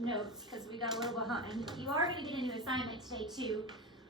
notes because we got a little behind. You are going to get a new assignment today too.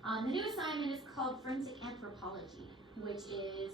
The new assignment is called Forensic Anthropology, which is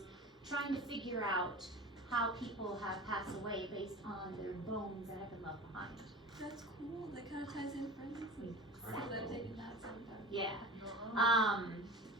trying to figure out how people have passed away based on their bones that have been left behind. That's cool. That kind of ties in forensic. So I've taken that sometime. Yeah.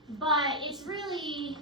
But it's really,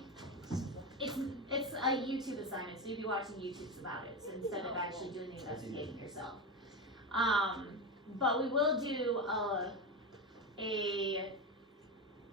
it's a YouTube assignment, so you'll be watching YouTubes about it, so instead of actually doing the investigating yourself. But we will do a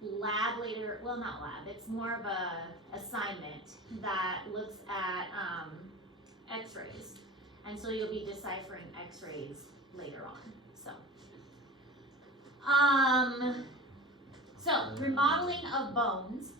lab later, well not lab, it's more of a assignment that looks at x-rays. And so you'll be deciphering x-rays later on, so remodeling of bones.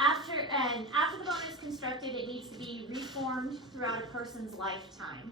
After the bone is constructed, it needs to be reformed throughout a person's lifetime.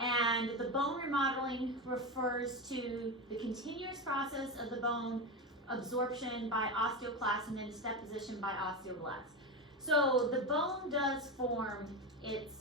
And the bone remodeling refers to the continuous process of the bone absorption by osteoclasts and then its deposition by osteoblasts. So the bone does form its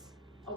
a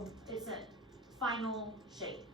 final shape,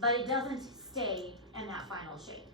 but it doesn't stay in that final shape.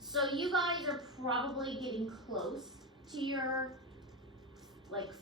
So you guys are probably getting close to your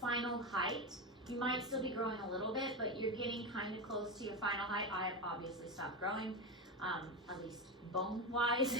final height. You might still be growing a little bit, but you're getting kind of close to your final height. I have obviously stopped growing, at least bone wise.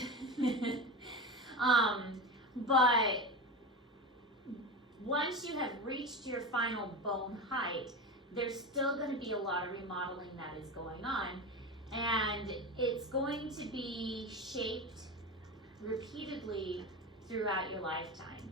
But once you have reached your final bone height, there's still going to be a lot of remodeling that is going on, and it's going to be shaped repeatedly throughout your lifetime.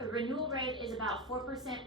A renewal rate is about 4%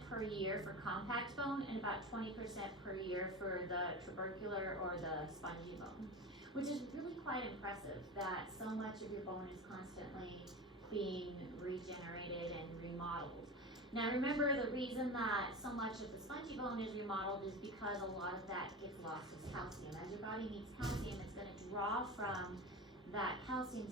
per year for compact bone and about 20% per year for the tubercular or the spongy bone, which is really quite impressive that so much of your bone is constantly being regenerated and remodeled. Now remember, the reason that so much of the spongy bone is remodeled is because a lot of that gets lost as calcium. As your body needs calcium, it's going to draw from that calcium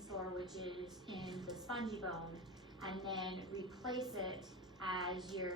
store, which is in the spongy bone, and then replace it as you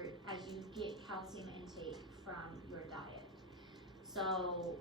get calcium intake from your diet. So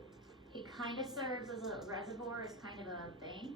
it kind of serves as a reservoir, as kind of a bank,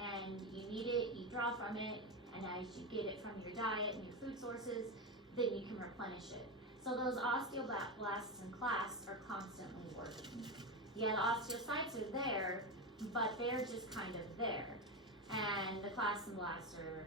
and you need it, you draw from it, and as you get it from your diet and your food sources, then you can replenish it. So those osteoblasts and clasts are constantly working. Yeah, the osteocytes are there, but they're just kind of there. And the clasts and blasts are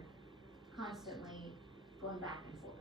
constantly going back and forth.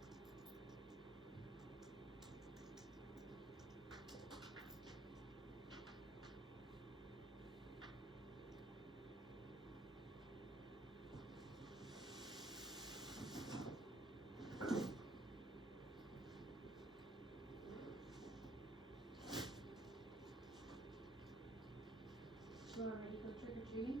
You all ready to go trick or treating?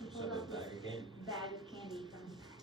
We pulled out this bag of candy from the back.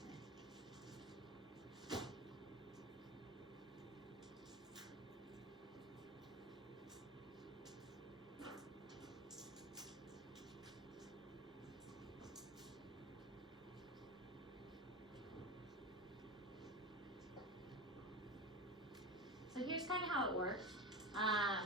So here's kind of how it works.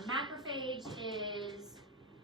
Macrophage is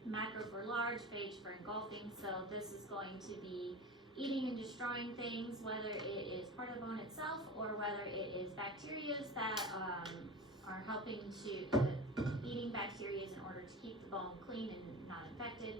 macro for large, phage for engulfing. So this is going to be eating and destroying things, whether it is part of the bone itself or whether it is bacteria that are helping to eating bacteria in order to keep the bone clean and not infected.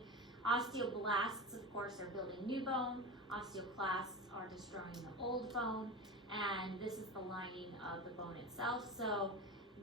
Osteoblasts, of course, are building new bone. Osteoclasts are destroying the old bone, and this is the lining of the bone itself. So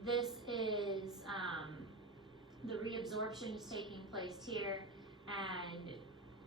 this is the reabsorption is taking place here, and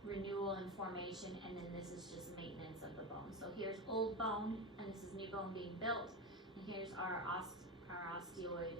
renewal and formation, and then this is just maintenance of the bone. So here's old bone, and this is new bone being built, and here's our osteoid,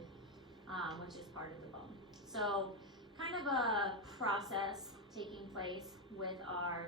which is part of the bone. So kind of of a process taking place with our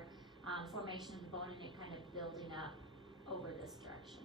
formation of the bone and it kind of building up over this direction.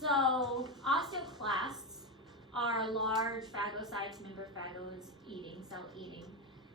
So osteoclasts are large phagocytes, member phagos eating, cell eating,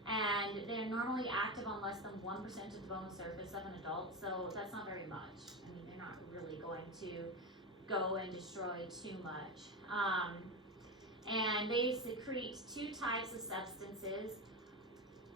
and they're normally active on less than 1% of the bone surface of an adult, so that's not very much. I mean, they're not really going to go and destroy too much. And they secrete two types of substances,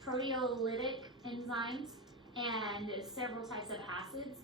proteolytic enzymes and several types of acids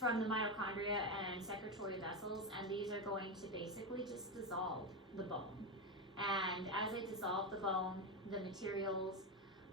from the mitochondria and secretory vessels, and these are going to basically just dissolve the bone. And as they dissolve the bone, the materials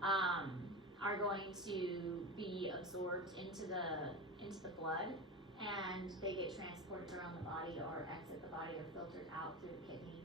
are going to be absorbed into the blood, and they get transported around the body or exit the body or filtered out through the kidney.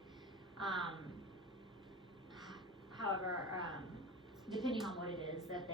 However, depending on what it is that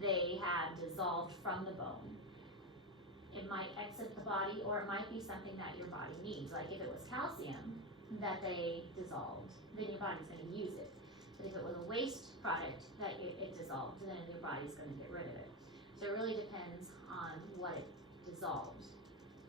they have dissolved from the bone, it might exit the body, or it might be something that your body needs. Like if it was calcium that they dissolved, then your body's going to use it. But if it was a waste product that it dissolved, then your body's going to get rid of it. So it really depends on what it dissolved,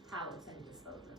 how it's going to dispose of it.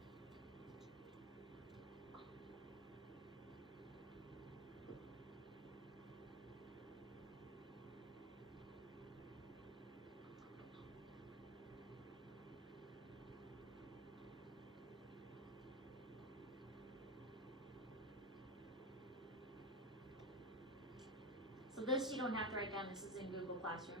So this you don't have to write down, this is in Google Classroom.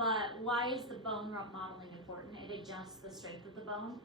But why is the bone modeling important? It adjusts the strength of the bone.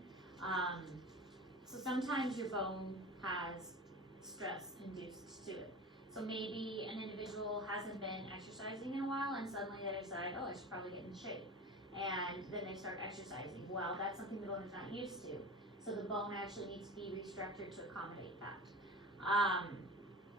So sometimes your bone has stress induced to it. So maybe an individual hasn't been exercising in a while and suddenly they decide, oh, I should probably get in shape. And then they start exercising. Well, that's something the bone is not used to. So the bone actually needs to be restructured to accommodate that.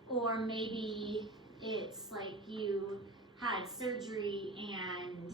Or maybe it's like you had surgery and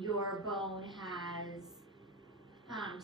your bone has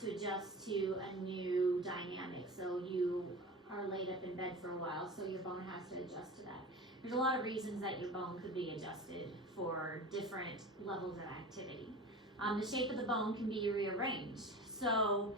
to adjust to a new dynamic. So you are laid up in bed for a while, so your bone has to adjust to that. There's a lot of reasons that your bone could be adjusted for different levels of activity. The shape of the bone can be rearranged. So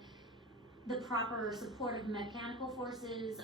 the proper supportive mechanical forces,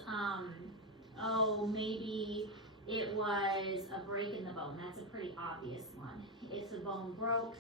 maybe it was a break in the bone. That's a pretty obvious one. If the bone broke,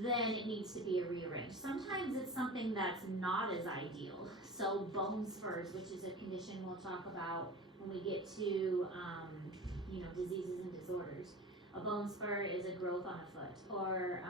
then it needs to be rearranged. Sometimes it's something that's not as ideal. So bone spurs, which is a condition we'll talk about when we get to diseases and disorders. A bone spur is a growth on a foot, or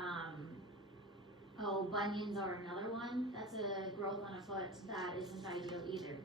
bunions are another one. That's a growth on a foot that isn't ideal either.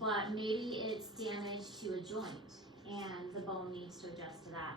But maybe it's damage to a joint and the bone needs to adjust to that.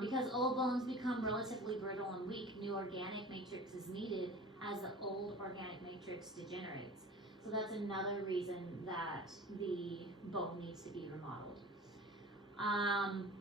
Because old bones become relatively brittle and weak, new organic matrix is needed as the old organic matrix degenerates. So that's another reason that the bone needs to be remodeled.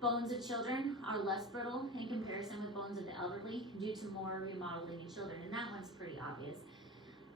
Bones of children are less brittle in comparison with bones of the elderly due to more remodeling in children, and that one's pretty obvious.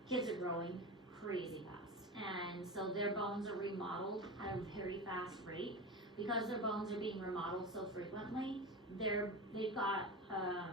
Kids are growing crazy fast, and so their bones are remodeled at a very fast rate. Because their bones are being remodeled so frequently, they've got a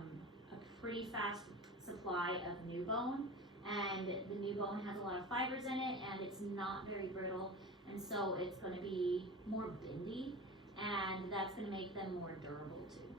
pretty fast supply of new bone, and the new bone has a lot of fibers in it, and it's not very brittle, and so it's going to be more bendy, and that's going to make them more durable too.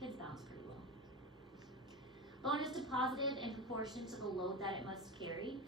Kids bounce pretty well. Bone is deposited in proportion to the load that it must carry.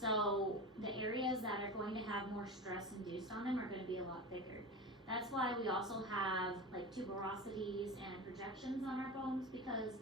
So the areas that are going to have more stress induced on them are going to be a lot thicker. That's why we also have like tuberosities and projections on our bones, because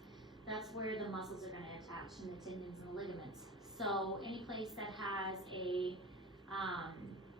that's where the muscles are going to attach, and the tendons and the ligaments. So any place that has a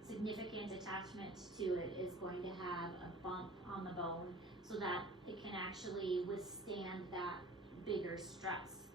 significant attachment to it is going to have a bump on the bone so that it can actually withstand that bigger stress.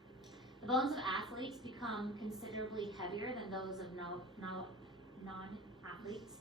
The bones of athletes become considerably heavier than those of non-athletes.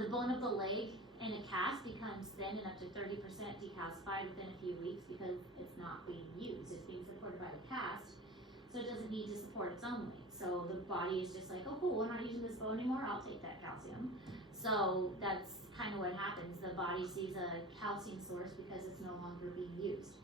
The bone of the leg in a cast becomes thin and up to 30% decalcified within a few weeks because it's not being used. It's being supported by the cast, so it doesn't need to support its own weight. So the body is just like, oh cool, we're not using this bone anymore, I'll take that calcium. So that's kind of what happens. The body sees a calcium source because it's no longer being used.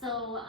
So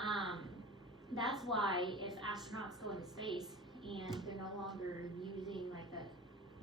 that's why if astronauts go into space and they're no longer using like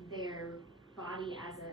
their body as a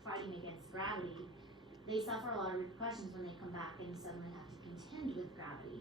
fighting against gravity, they suffer a lot of repercussions when they come back and suddenly have to contend with gravity.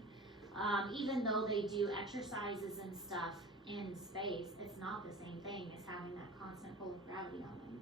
Even though they do exercises and stuff in space, it's not the same thing as having that constant pull of gravity on them.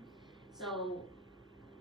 So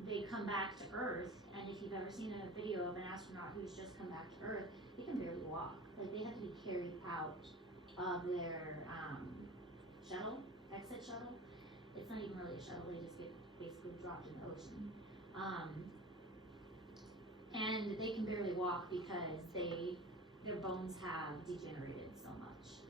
they come back to Earth, and if you've ever seen a video of an astronaut who's just come back to Earth, they can barely walk. Like they have to be carried out of their exit shuttle. It's not even really a shuttle, they just get basically dropped in the ocean. And they can barely walk because their bones have degenerated so much.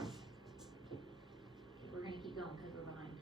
Okay, we're gonna keep going because we're behind.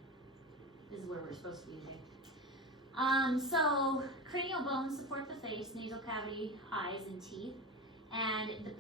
This is where we're supposed to be today. So cranial bones support the face, nasal cavity, eyes, and teeth. And the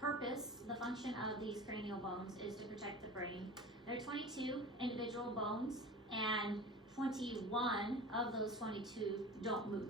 function of these cranial bones is to protect the brain. There are 22 individual bones, and 21 of those 22 don't move.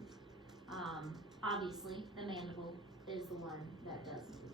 Obviously, the mandible is the one that does move.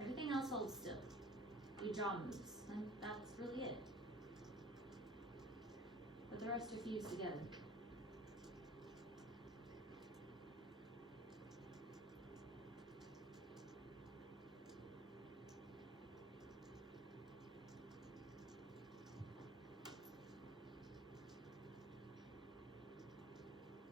Everything else holds still. Your jaw moves, and that's really it. But the rest are fused together.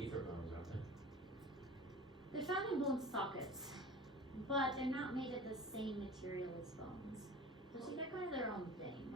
Teeth are bones, aren't they? They're found in bone sockets, but they're not made of the same material as bones. So see, they're kind of their own thing.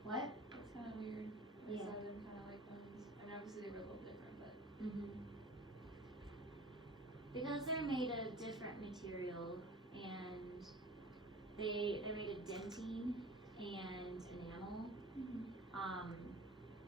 What? It's kind of weird. I Yeah. saw them kind of like bones. I mean, obviously they were a little different, but Because they're made of different material, and they're made of dentine and enamel.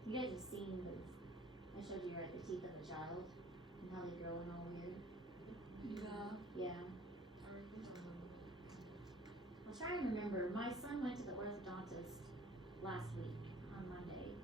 You guys have seen those. I showed you the teeth of a child and how they grow and all weird. yeah. Yeah. I'll try and remember. My son went to the orthodontist last week on Monday,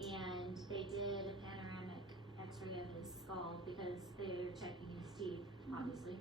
and they did a panoramic x-ray of his skull because they're checking his teeth, obviously.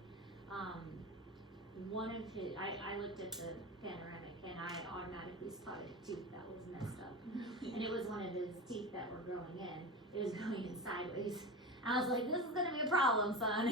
One of his, I looked at the panoramic and I automatically spotted a tooth that was messed up. And it was one of his teeth that were growing in. It was going in sideways. I was like, this is gonna be a problem, son.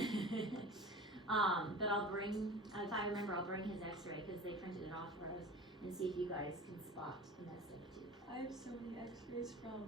But I'll bring, if I remember, I'll bring his x-ray because they printed it off for us and see if you guys can spot the messed up tooth. I have so many X-rays from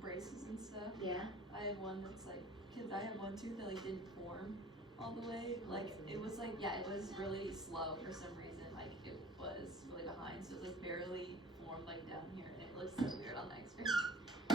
braces and stuff. Yeah. I have one that's like, cause I have one tooth that like didn't form all the way. Like it was like, yeah, it was really slow for some reason. Like it was really behind, so it was like barely formed like down here, and it looks so weird on the X-ray.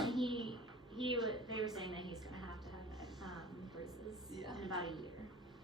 And they were saying that he's gonna have to have braces Yeah. in about a year.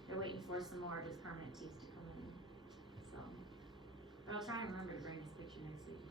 They're waiting for some more of his permanent teeth to come in. So, but I'll try and remember to bring his picture next week.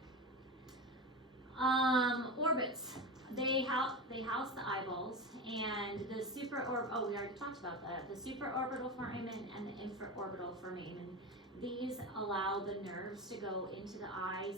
Orbits. They house the eyeballs, and the we already talked about that. The supraorbital foramen and the infraorbital foramen. These allow the nerves to go into the eyes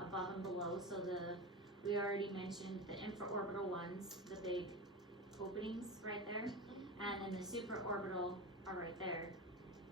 above and below. So we already mentioned the infraorbital ones, the big openings right there, and then the supraorbital are right there.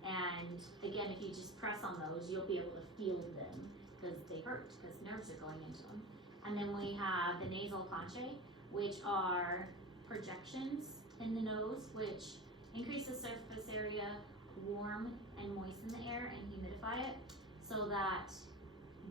And again, if you just press on those, you'll be able to feel them because they hurt because nerves are going into them. And then we have the nasal conchae, which are projections in the nose, which increase the surface area, warm and moisten the air, and humidify it, so that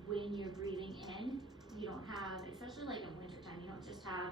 when you're breathing in, you don't have, especially like in wintertime, you don't just have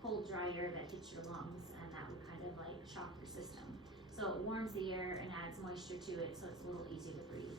cold, dry air that hits your lungs, and that would kind of like shock your system. So it warms the air and adds moisture to it, so it's a little easier to breathe.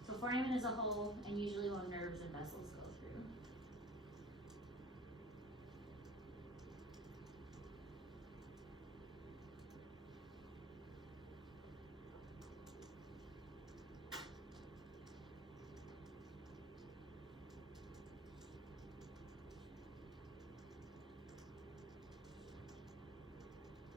So foramen is a hole, and usually when nerves and vessels go through.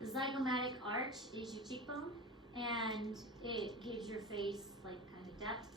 The zygomatic arch is your cheekbone, and it gives your face like kind of depth,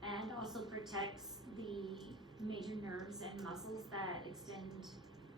and also protects the major nerves and muscles that extend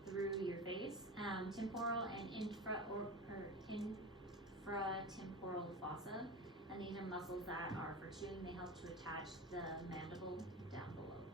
through your face. Temporal and infratemporal fossa, and these are muscles that are for chewing. They help to attach the mandible down below,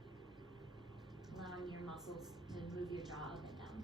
allowing your muscles to move your jaw up and down.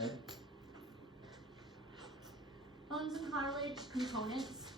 Okay. Bones and cartilage components.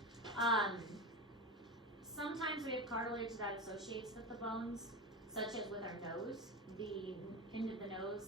Sometimes we have cartilage that associates with the bones, such as with our nose. The end of the nose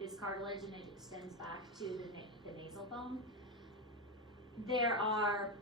is cartilage, and it extends back to the nasal bone. There are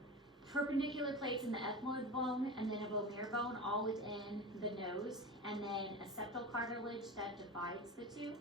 perpendicular plates in the ethmoid bone and then a vomer bone all within the nose, and then a septal cartilage that divides the two.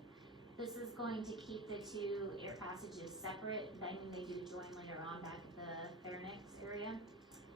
This is going to keep the two air passages separate. Then they do join later on back at the pharynx area.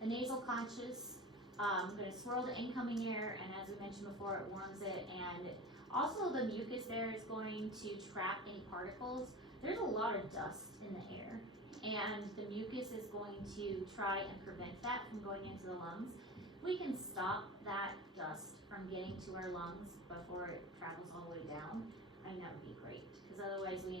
The nasal conchus, going to swirl the incoming air, and as we mentioned before, it warms it, and also the mucus there is going to trap any particles. There's a lot of dust in the air, and the mucus is going to try and prevent that from going into the lungs. We can stop that dust from getting to our lungs before it travels all the way down. I mean, that would be great, because otherwise we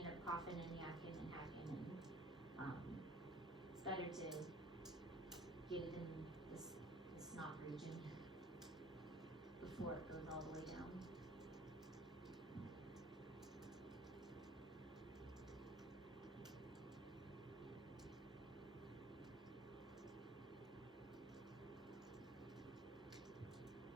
end up coughing and yakking and hacking, and it's better to get it in the snot region before it goes all the way down.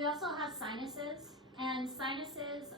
We also have sinuses, and sinuses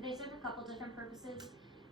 they serve a couple different purposes.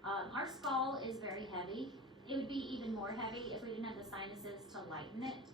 Our skull is very heavy. It would be even more heavy if we didn't have the sinuses to lighten it.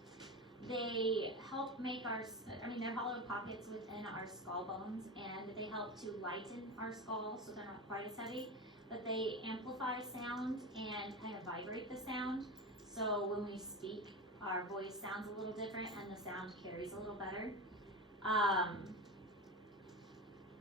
They help make they're hollow pockets within our skull bones, and they help to lighten our skull so they're not quite as heavy, but they amplify sound and kind of vibrate the sound. So when we speak, our voice sounds a little different and the sound carries a little better.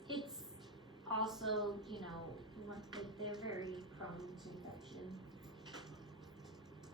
It's also, they're very prone to infection.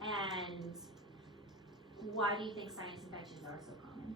And why do you think sinus infections are so common?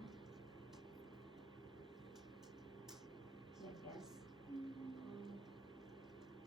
Do you have a guess?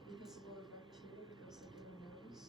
Because of all the bacteria that goes like in the nose.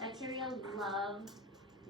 Bacteria love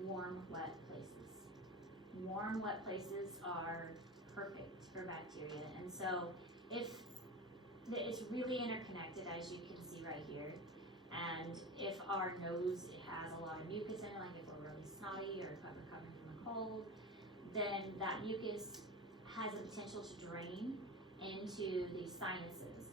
warm, wet places. Warm, wet places are perfect for bacteria. And so it's really interconnected, as you can see right here. And if our nose has a lot of mucus in it, like if we're really snotty or if we're coming from a cold, then that mucus has a potential to drain into the sinuses.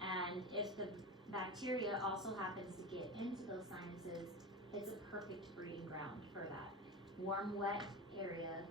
And if the bacteria also happens to get into those sinuses, it's a perfect breeding ground for that. Warm, wet area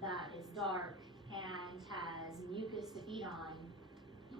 that is dark and has mucus to feed on,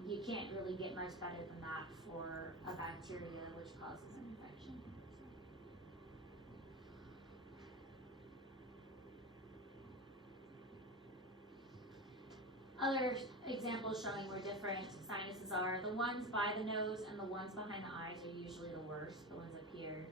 you can't really get much better than that for a bacteria which causes an infection. Other examples showing where different sinuses are, the ones by the nose and the ones behind the eyes are usually the worst, the ones up here.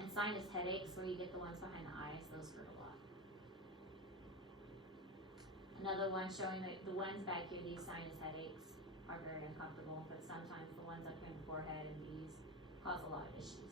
And sinus headaches, where you get the ones behind the eyes, those hurt a lot. Another one showing that the ones back here, these sinus headaches, are very uncomfortable, but sometimes the ones up here in the forehead and these cause a lot of issues.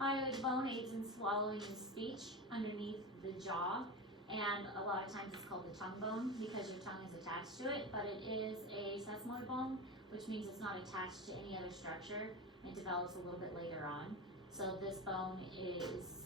Hyoid bone aids in swallowing and speech underneath the jaw, and a lot of times it's called the tongue bone because your tongue is attached to it, but it is a sesamoid bone, which means it's not attached to any other structure. It develops a little bit later on. So this bone is,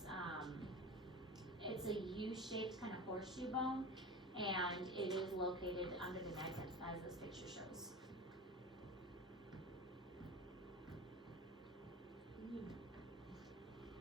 it's a U-shaped kind of horseshoe bone, and it is located under the neck as this picture shows.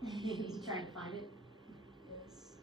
You trying to find it? Yes.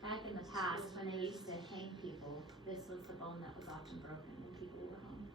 Back in the past, when they used to hang people, this was the bone that was often broken when people were hung.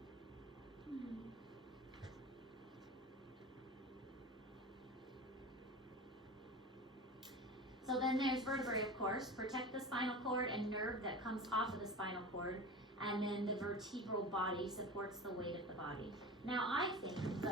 So then there's vertebrae, of course, protect the spinal cord and nerve that comes off of the spinal cord, and then the vertebral body supports the weight of the body. Now I think we do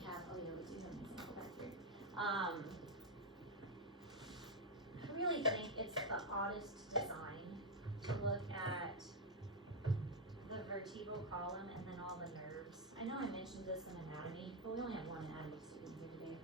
have an example back here. I really think it's the oddest design to look at the vertebral column and then all the nerves. I know I mentioned this in anatomy, but we only have one anatomy student here today.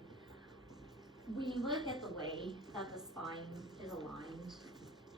When you look at the way that the spine is aligned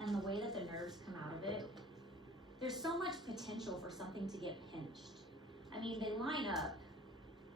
and the way that the nerves come out of it, there's so much potential for something to get pinched. I mean, they line up,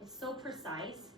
it's so precise.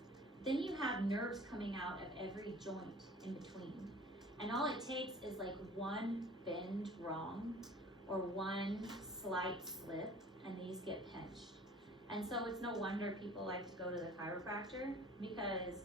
Then you have nerves coming out of every joint in between. And all it takes is like one bend wrong or one slight slip and these get pinched. And so it's no wonder people like to go to the chiropractor because,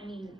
I mean,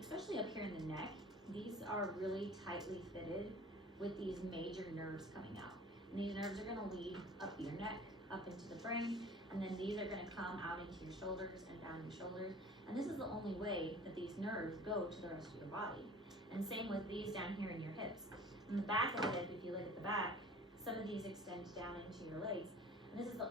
especially up here in the neck, these are really tightly fitted with these major nerves coming out. And these nerves are gonna lead up your neck, up into the brain, and then these are gonna come out into your shoulders and down your shoulders. And this is the only way that these nerves go to the rest of your body. And same with these down here in your hips. In the back of the hip, if you look at the back, some of these extend down into your legs. And this is the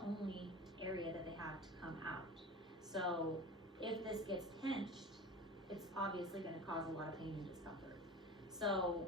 only area that they have to come out. So if this gets pinched, it's obviously gonna cause a lot of pain and discomfort. So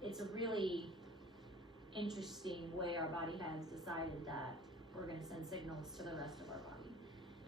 it's a really interesting way our body has decided that we're gonna send signals to the rest of our body.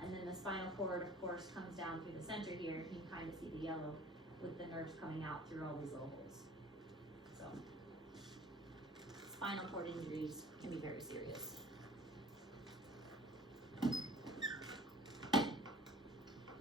And then the spinal cord, of course, comes down through the center here. You can kind of see the yellow with the nerves coming out through all these little holes. So spinal cord injuries can be very serious.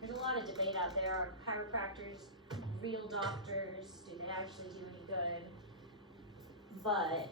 There's a lot of debate out there. Are chiropractors real doctors? Do they actually do any good? But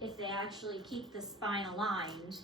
if they actually keep the spine aligned,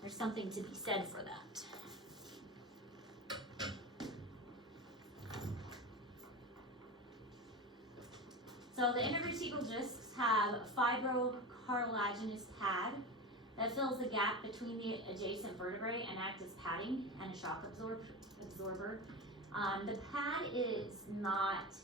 there's something to be said for that. So the intervertebral discs have a fibrocartilaginous pad that fills the gap between the adjacent vertebrae and act as padding and a shock absorber. The pad is not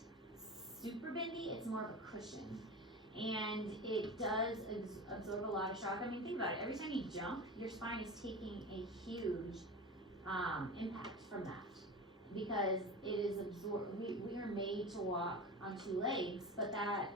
super bendy, it's more of a cushion. And it does absorb a lot of shock. I mean, think about it. Every time you jump, your spine is taking a huge impact from that. Because it is we are made to walk on two legs, but that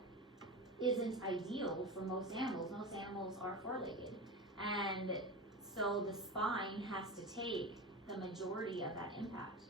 isn't ideal for most animals. Most animals are four-legged. And so the spine has to take the majority of that impact.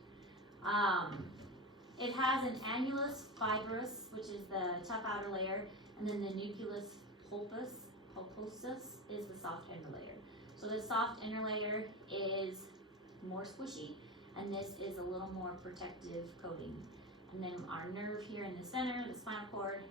It has an annulus fibrous, which is the tough outer layer, and then the nucleus pulposus is the soft inner layer. So the soft inner layer is more squishy, and this is a little more protective coating. And then our nerve here in the center, the spinal cord,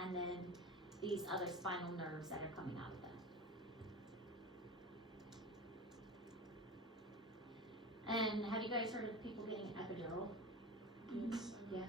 and then these other spinal nerves that are coming out of that. And have you guys heard of people getting epidural? Yes. Yeah.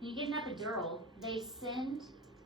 When you get an epidural, they send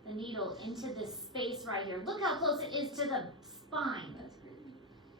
the needle into this space right here. Look how close it is to the spine. That's crazy.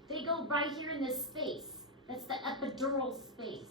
They go right here in this space. That's the epidural space.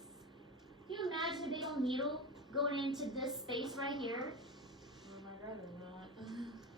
Can you imagine a big old needle going into this space right here? Oh my god, not.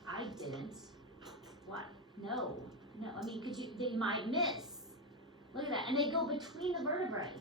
I didn't. What? No. No. I mean, they might miss. Look at that. And they go between the vertebrae.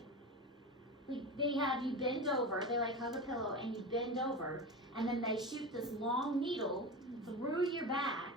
Like, they have you bend over, they like hug a pillow and you bend over, and then they shoot this long needle through your back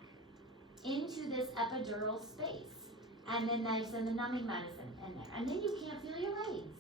into this epidural space. And then they send the numbing medicine in there. And then you can't feel your legs.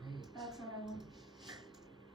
Great. That's what I want.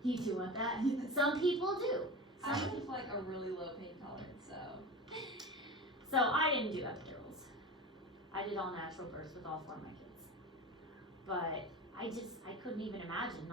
You do want that? Yes. Some people do. I Some have like a really low pain tolerance, so. So I didn't do epidurals. I did all natural births with all four of my kids. But I couldn't even imagine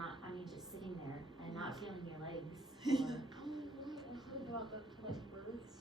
just sitting there and not feeling your legs. Or, I've heard about that for like births.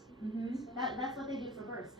That's what they do for births.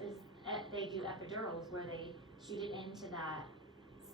They do epidurals where they shoot it into that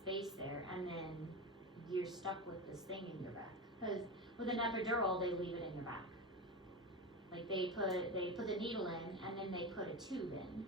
space there, and then you're stuck with this thing in your back. Because with an epidural, they leave it in your back. Like they put the needle in, and then they put a tube in,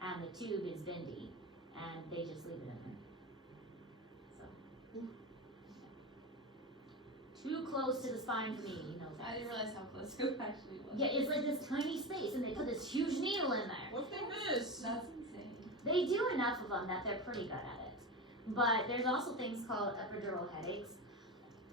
and the tube is bendy, and they just leave it in there. So. Too close to the spine for me, you know. I didn't realize how close it actually was. Yeah, it's like this tiny space, and they put this huge needle in there. What if they miss? That's insane. They do enough of them that they're pretty good at it. But there's also things called epidural headaches.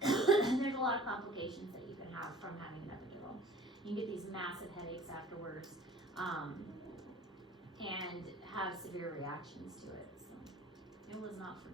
And there's a lot of complications that you can have from having an epidural. You can get these massive headaches afterwards, and have severe reactions to it. So it was not for me.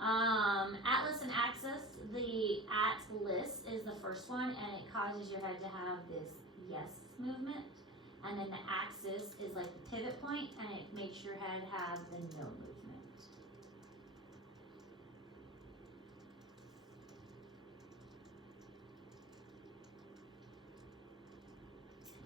Atlas and axis. The atlas is the first one, and it causes your head to have this yes movement. And then the axis is like the pivot point, and it makes your head have the no movement.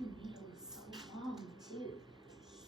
The needle is so long too.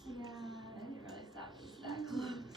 Yeah, I didn't realize that was that close.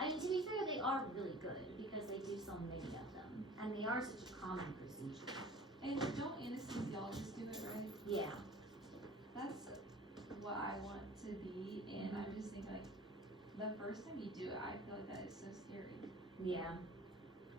I mean, to be fair, they are really good because they do so many of them, and they are such a common procedure. And don't anesthesiologists do it, right? Yeah. That's what I want to be, and I'm just thinking like, the first time you do it, I feel like that is so scary. Yeah.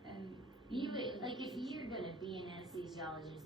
And You would, like, if you're gonna be an anesthesiologist,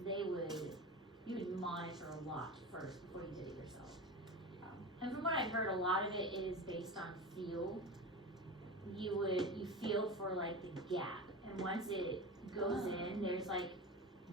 you would monitor a lot first before you did it yourself. And from what I've heard, a lot of it is based on feel. You feel for like the gap, and once it goes in, there's like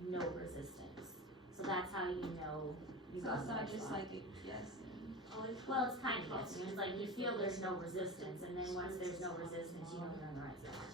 no resistance. So that's how you know you so got it's the not right just spot. like a guessing. Well, it's kind of guessing. It's like you feel there's no resistance, and then once there's no resistance, you know you're in the right spot.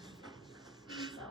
So.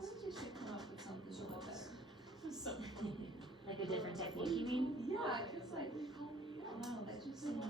I think you should come up with something a little better. Like a different technique, you mean? Yeah, cause like, I don't know, that just seems too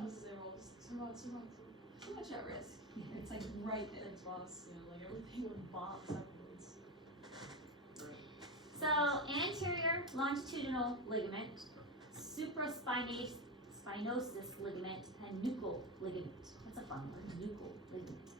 much at risk. It's like right there. It's boss, you know, like everything would box afterwards. So anterior longitudinal ligament, supraspinosus ligament, and nuchal ligament. That's a fun word, nuchal ligament.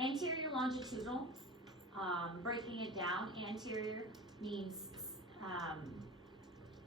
Anterior longitudinal, breaking it down, anterior means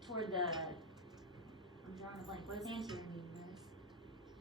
toward the, I'm drawing a blank, what does anterior mean, guys?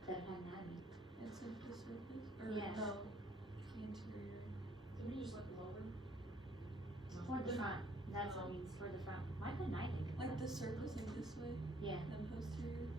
That it had anatomy. It's like the surface, or Yeah. no, anterior. Didn't we just look lower? Toward the front, that's what it means, toward the front. Why couldn't I think of Like that? the surface, like this way, Yeah, then posterior.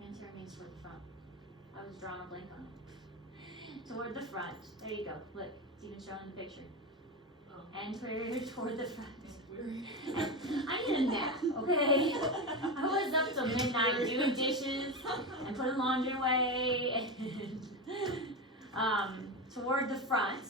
anterior means toward the front. I was drawing a blank on it. Toward the front, there you go, look, it's even shown in the picture. Oh. Anterior toward the front. Weird. I need a nap, okay? I was up till midnight doing dishes and putting laundry away and toward the front,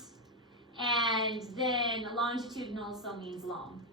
and then longitudinal also means long.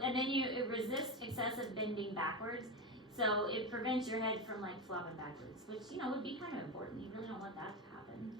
And then it resists excessive bending backwards, so it prevents your head from like flopping backwards, which would be kind of important. You really don't want that to happen.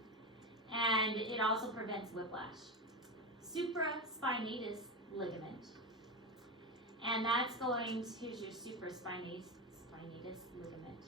And it also prevents whiplash. Supraspinatus ligament. And that's here's your supraspinatus ligament.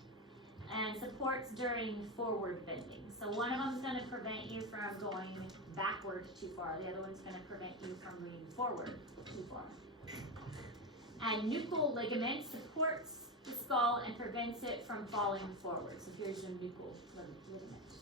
And supports during forward bending. So one of them is going to prevent you from going backward too far. The other one's going to prevent you from moving forward too far. And nuchal ligament supports the skull and prevents it from falling forward. So here's your nuchal ligament.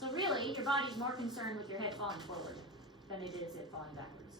So really, your body's more concerned with your head falling forward than it is it falling backwards.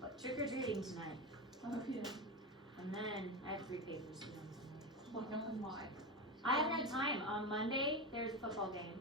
But trick or treating tonight, Oh, yeah. and then I have 3 papers to do tonight. Oh my. I haven't had time. On Monday, there's a football game.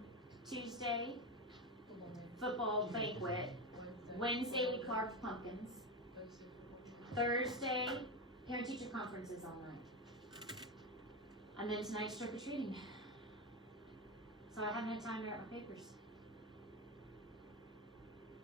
Tuesday, football banquet. Wednesday, we carved pumpkins. Thursday, parent-teacher conferences all night. And then tonight's trick or treating. So I haven't had time to write my papers.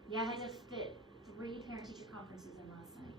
Yeah, I had to fit 3 parent-teacher conferences in last night.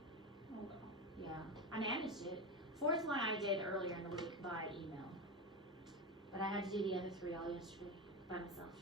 Oh wow. Yeah, I managed it. 4th one I did earlier in the week by email. But I had to do the other 3 all yesterday by myself.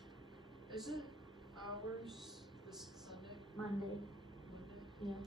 Is it hours this Sunday? Monday. Monday?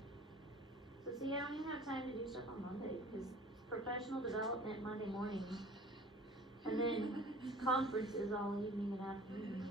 So see, I don't even have time to do stuff on Monday because professional development Monday morning. And then conferences all evening and afternoon.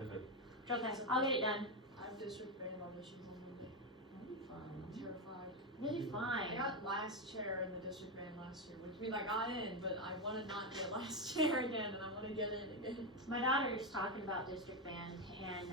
It's okay, I'll get it done. I have district band auditions on Monday. That'll be fun. I'm terrified. You'll be fine. I got last chair in the district band last year, which means I got in, but I want to not get last chair again, and I want to get in again. My daughter's talking about district band, and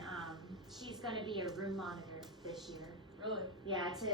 she's going to be a room monitor this year. Really? Yeah, to Do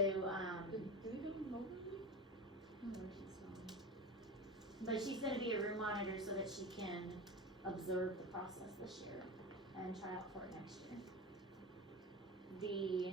they go to Mobley? but she's going to be a room monitor so that she can observe the process this year and try out for it next year. The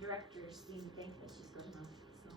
directors seem to think that she's good enough, so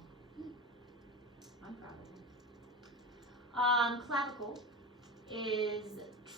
I'm proud of her. Clavicle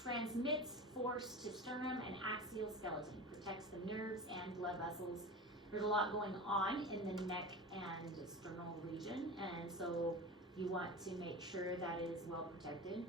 transmits force to sternum and axial skeleton, protects the nerves and blood vessels. There's a lot going on in the neck and sternal region, and so you want to make sure that is well protected.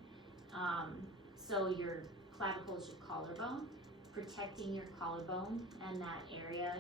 So your clavicle is your collarbone. Protecting your collarbone and that area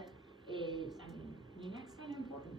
is, your neck's kind of important.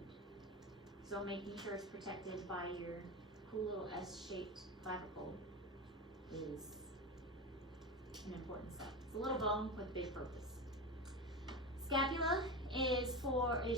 So making sure it's protected by your cool little S-shaped clavicle is an important step. It's a little bone with big purpose. Scapula is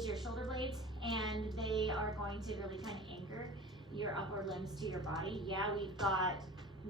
your shoulder blades, and they are going to really kind of anchor your upper limbs to your body. Yeah, we've got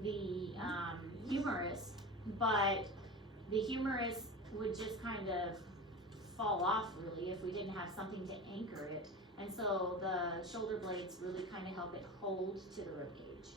the humerus, but the humerus would just kind of fall off really if we didn't have something to anchor it. And so the shoulder blades really kind of help it hold to the rib cage.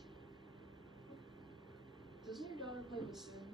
Doesn't your daughter play bassoon?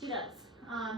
She does.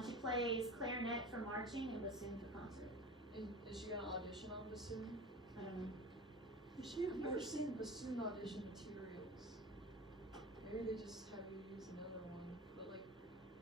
She plays clarinet for marching and bassoon for concert. And is she gonna audition on bassoon? I don't know. Is she I've never seen bassoon audition materials. Maybe they just have you use another one.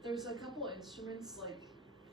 there's a couple instruments like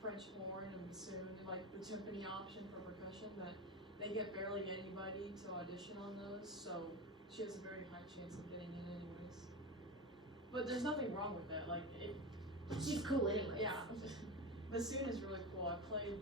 French horn and bassoon, and like the timpani option for percussion that they get barely anybody to audition on those, so she has a very high chance of getting in anyways. But there's nothing wrong with that, like it. She's cool anyways. Yeah, bassoon is really cool. I played.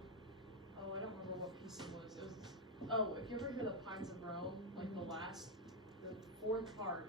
Oh, I don't remember what piece it was. It was. Oh, if you ever hear the Pines of Rome, like the fourth part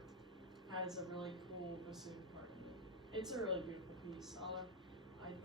has a really cool bassoon part in it. It's a really beautiful piece. I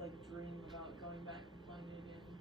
like dream about going back and playing it again.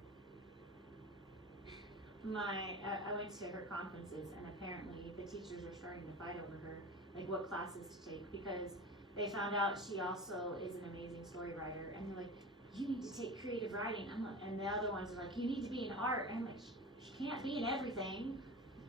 I went to her conferences, and apparently the teachers are starting to fight over her, like what classes to take, because they found out she also is an amazing story writer, and they're like, you need to take creative writing. I'm like, and the other ones are like, you need to be in art. And I'm like, she can't be in everything.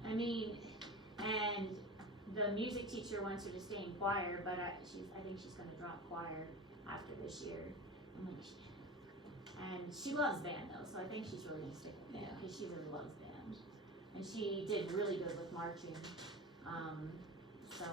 I mean, and the music teacher wants her to stay in choir, but I think she's gonna drop choir after this year. I'm like, and she loves band though, so I think she's really gonna stick with band because she really loves band, and she did really good with marching. So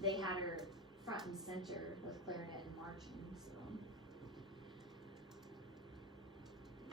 they had her front and center with clarinet and marching. So,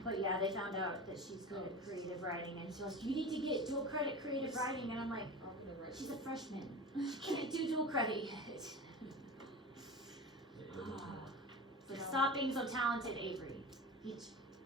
but yeah, they found out that she's good at creative writing, and she was like, you need to get dual credit creative writing, and I'm like, she's a freshman. She can't do dual credit yet. So stop being so talented, Avery. You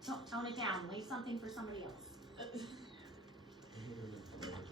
tone it down. Leave something for somebody else.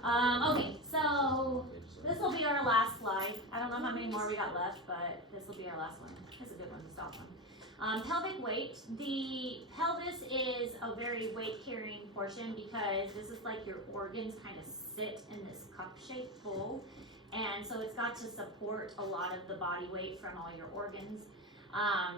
Okay, so this will be our last slide. I don't know how many more we got left, but this will be our last one. This is a good one to stop on. Pelvic weight. The pelvis is a very weight-carrying portion because this is like your organs kind of sit in this cup-shaped bowl, and so it's got to support a lot of the body weight from all your organs.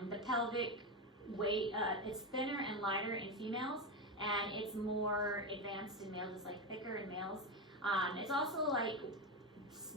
The pelvic weight, it's thinner and lighter in females, and it's more advanced in males. It's like thicker in males. It's also like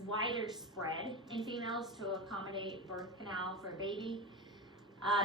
wider spread in females to accommodate birth canal for a baby.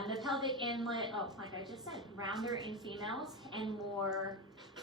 The pelvic inlet, like I just said, rounder in females and more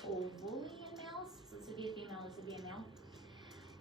ovally in males. So this would be a female, this would be a male.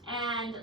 And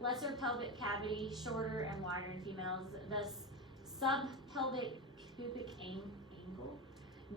lesser pelvic cavity, shorter and wider in females. The subpelvic pubic angle,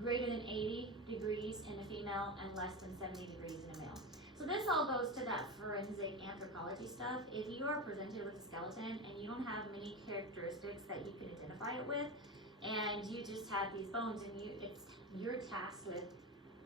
greater than 80 degrees in a female and less than 70 degrees in a male. So this all goes to that forensic anthropology stuff. If you are presented with a skeleton and you don't have many characteristics that you can identify it with, and you just have these bones and you're tasked with,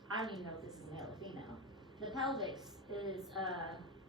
I don't even know if this is male or female. The pelvis is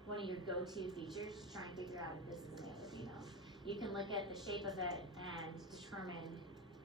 one of your go-to features to try and figure out if this is a male or female. You can look at the shape of it and determine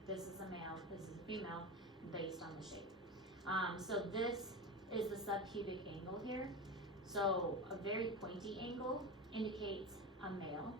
this is a male, this is a female, based on the shape. So this is the subpubic angle here. So a very pointy angle indicates a male.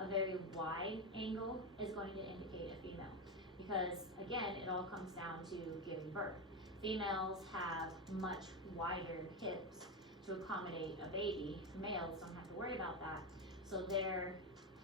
A very wide angle is going to indicate a female. Because again, it all comes down to giving birth. Females have much wider hips to accommodate a baby. Males don't have to worry about that. So their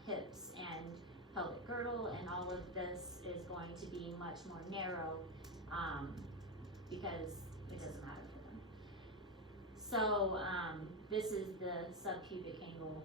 hips and pelvic girdle and all of this is going to be much more narrow because it doesn't matter for them. So this is the subpubic angle,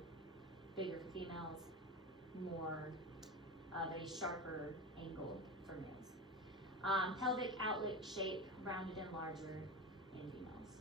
bigger for females, more of a sharper angle for males. Pelvic outlet shape, rounded and larger in females,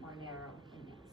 more narrow in males.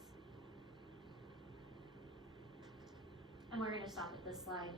And we're going to stop at this slide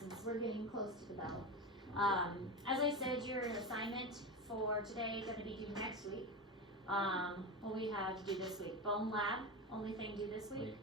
since we're getting close to the bell. As I said, your assignment for today is going to be due next week. What we have to do this week? Bone lab, only thing due this week?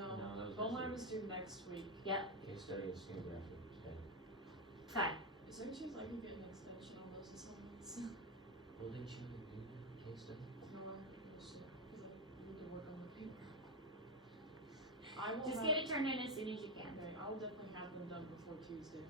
No, that was bone next lab is due next week. Yep. Case study and skin grafting today. Okay. Is there a chance I can get an extension on those assignments? Well, didn't you do the case study? No, I have to go shit because I need to work on the paper. I will Just have, get it turned in as soon as you can. okay, I'll definitely have them done before Tuesday.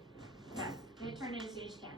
Okay. Get it turned in as soon as you can.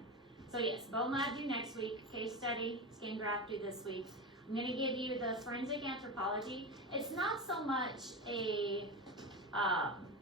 So yes, bone lab due next week, case study, skin graft due this week. I'm going to give you the forensic anthropology. It's not so much a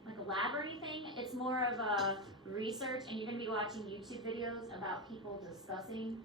like a lab or anything. It's more of a research, and you're going to be watching YouTube videos about people discussing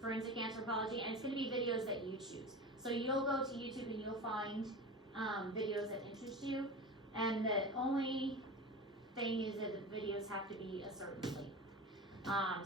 forensic anthropology, and it's going to be videos that you choose. So you'll go to YouTube and you'll find videos that interest you, and the only thing is that the videos have to be a certain length.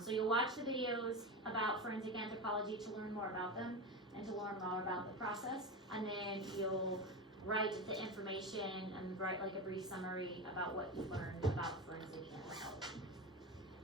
So you'll watch the videos about forensic anthropology to learn more about them and to learn more about the process, and then you'll write the information and write like a brief summary about what you learned about forensic anthropology.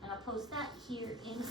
And I'll post that here in